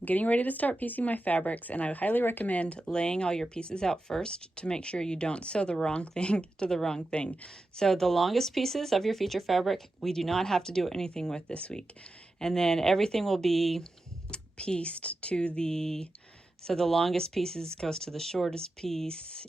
I'm getting ready to start piecing my fabrics, and I highly recommend laying all your pieces out first to make sure you don't sew the wrong thing to the wrong thing. So the longest pieces of your feature fabric, we do not have to do anything with this week. And then everything will be pieced to so the longest pieces goes to the shortest piece,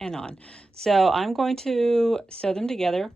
and on. So I'm going to sew them together.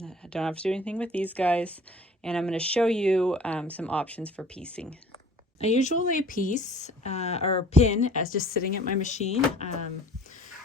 I don't have to do anything with these guys. And I'm going to show you some options for piecing. I usually piece or pin as just sitting at my machine.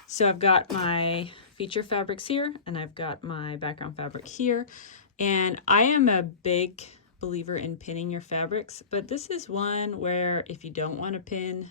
So I've got my feature fabrics here, and I've got my background fabric here. And I am a big believer in pinning your fabrics, but this is one where if you don't want to pin,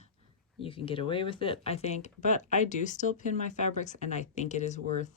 you can get away with it, I think. But I do still pin my fabrics, and I think it is worth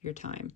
your time.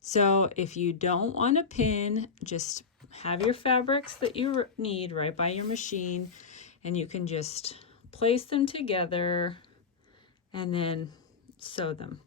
So if you don't want to pin, just have your fabrics that you need right by your machine, and you can just place them together and then sew them.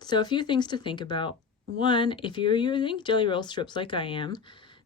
So a few things to think about. One, if you're using jelly roll strips like I am,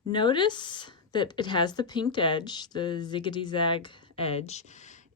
notice that it has the pinked edge, the ziggity-zag edge,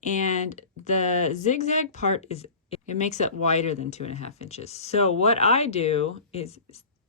and the zigzag part it makes it wider than 2.5 inches. So what I do is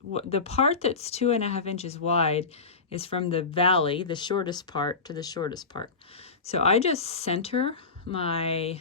the part that's 2.5 inches wide is from the valley, the shortest part, to the shortest part. So I just center my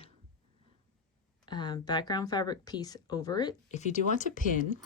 background fabric piece over it. If you do want to pin,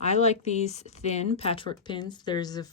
I like these thin patchwork pins. There's a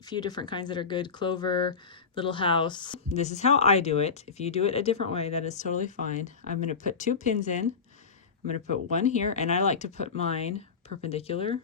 few different kinds that are good. Clover, Little House. This is how I do it. If you do it a different way, that is totally fine. I'm going to put 2 pins in. I'm going to put one here, and I like to put mine perpendicular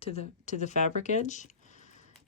to the fabric edge.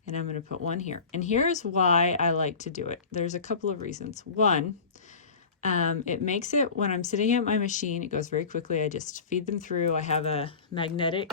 And I'm going to put one here. And here's why I like to do it. There's a couple of reasons. One, it makes it, when I'm sitting at my machine, it goes very quickly. I just feed them through. I have a magnetic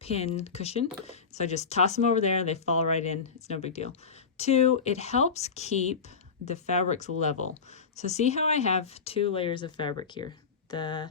pin cushion, so I just toss them over there. They fall right in. It's no big deal. 2, it helps keep the fabrics level. So see how I have 2 layers of fabric here, the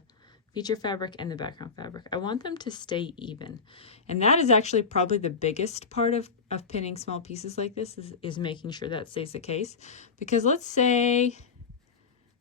feature fabric and the background fabric. I want them to stay even. And that is actually probably the biggest part of pinning small pieces like this is making sure that stays the case. Because let's say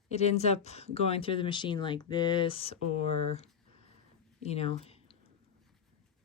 it ends up going through the machine like this, or,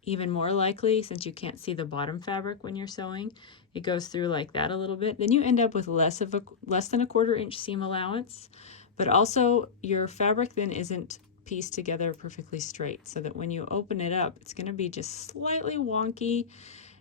even more likely, since you can't see the bottom fabric when you're sewing, it goes through like that a little bit. Then you end up with less than a 1/4 inch seam allowance, but also your fabric then isn't pieced together perfectly straight, so that when you open it up, it's going to be just slightly wonky,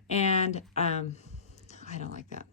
and I don't like that.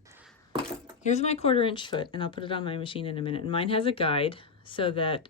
Here's my 1/4 inch foot, and I'll put it on my machine in a minute. And mine has a guide so that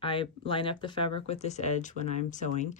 I line up the fabric with this edge when I'm sewing.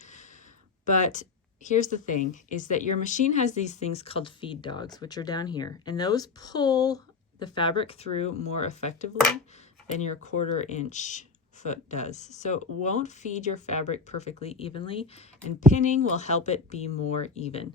But here's the thing, is that your machine has these things called feed dogs, which are down here, and those pull the fabric through more effectively than your 1/4 inch foot does. So it won't feed your fabric perfectly evenly, and pinning will help it be more even.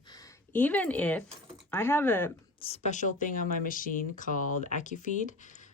Even if I have a special thing on my machine called AccuFeed,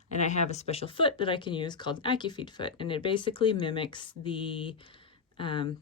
and I have a special foot that I can use called AccuFeed foot, and it basically mimics the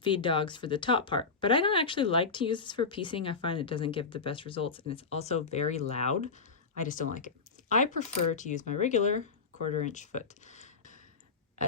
feed dogs for the top part. But I don't actually like to use this for piecing. I find it doesn't give the best results, and it's also very loud. I just don't like it. I prefer to use my regular 1/4 inch foot.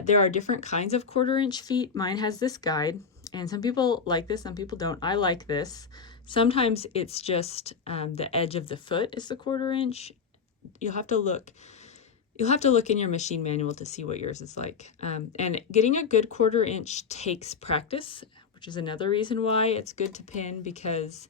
There are different kinds of 1/4 inch feet. Mine has this guide, and some people like this, some people don't. I like this. Sometimes it's just the edge of the foot is the 1/4 inch. You'll have to look in your machine manual to see what yours is like. And getting a good 1/4 inch takes practice, which is another reason why it's good to pin, because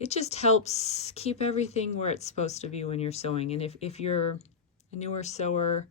it just helps keep everything where it's supposed to be when you're sewing. And if you're a newer sewer,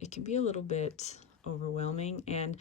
it can be a little bit overwhelming. And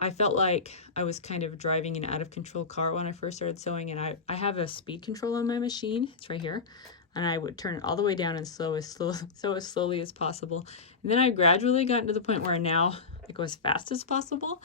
I felt like I was kind of driving an out of control car when I first started sewing, and I have a speed control on my machine. It's right here. And I would turn it all the way down and sew as slowly as possible. And then I gradually got to the point where now I go as fast as possible.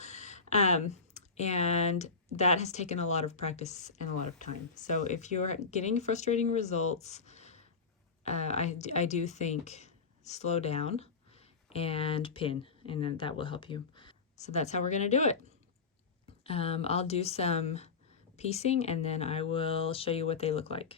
And that has taken a lot of practice and a lot of time. So if you're getting frustrating results, I do think slow down and pin, and then that will help you. So that's how we're going to do it. I'll do some piecing, and then I will show you what they look like.